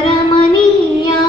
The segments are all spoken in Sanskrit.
रमणीया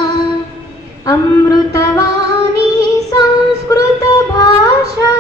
अमृतवाणी संस्कृतभाषा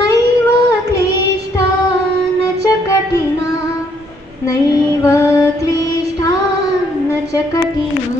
नैव क्लिष्टा न च कठिना नैव क्लिष्टा न च कठिना।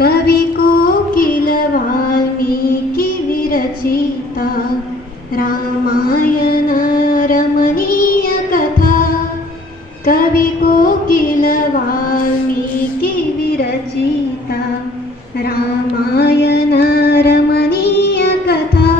कविकोकिल वाल्मीकि विरचिता रामायण रमणीय कथा। कविकोकिल वाल्मीकि विरचिता रामायण रमणीय कथा।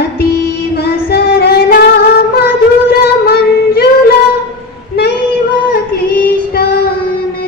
अतीव सरला मधुर मंजुला नैव क्लिष्टा न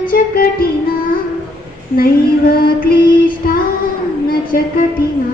च कठिना नैव क्लिष्टा न च कठिना।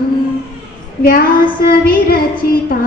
व्यास विरचिता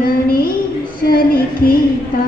गणेश लिखिता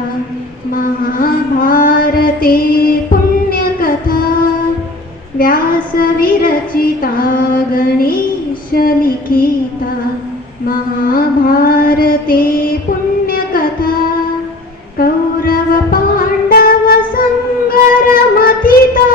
महाभारते पुण्यकथा। व्यास विरचिता गणेश लिखिता महाभारते पुण्यकथा। कौरव पांडव संग्रामथिता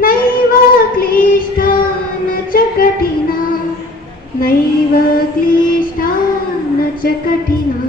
नैव क्लिष्टा न च कठिना नैव क्लिष्टा न च कठिना।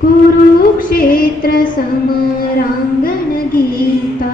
कुरुक्षेत्र समरांगण गीता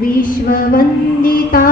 विश्ववंदिता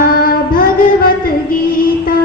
भगवत गीता।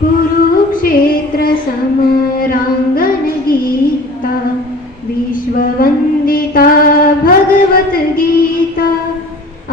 कुरुक्षेत्र समरांगण गीता विश्ववंदिता भगवत गीता।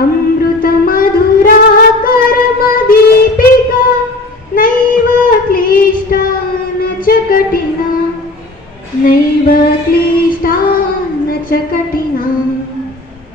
अमृत मधुरा कर्म दीपिका नैव क्लिष्टा न च कठिना नैव क्लिष्टा न च कठिना।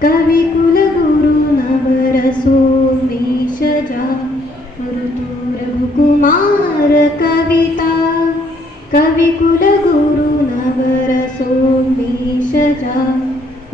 कविकुलगुरु नवरसोमेशजा ऋतु रघुकुमार कविता। कविकुलगुरु नवरसोमेशजा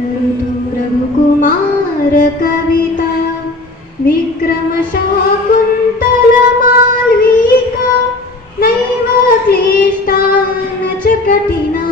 ऋतु रघुकुमार कविता। विक्रम शाकुन्तल मालविका नैव क्लिष्टा न च कठिना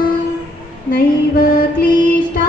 नैव क्लिष्टा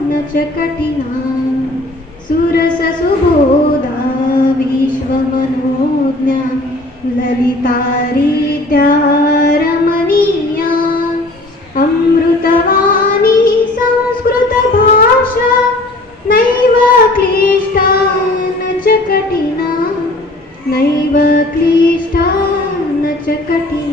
न च कठिना। सुरस सुबोधा विश्वमनोज्ञा ललिता रीत्या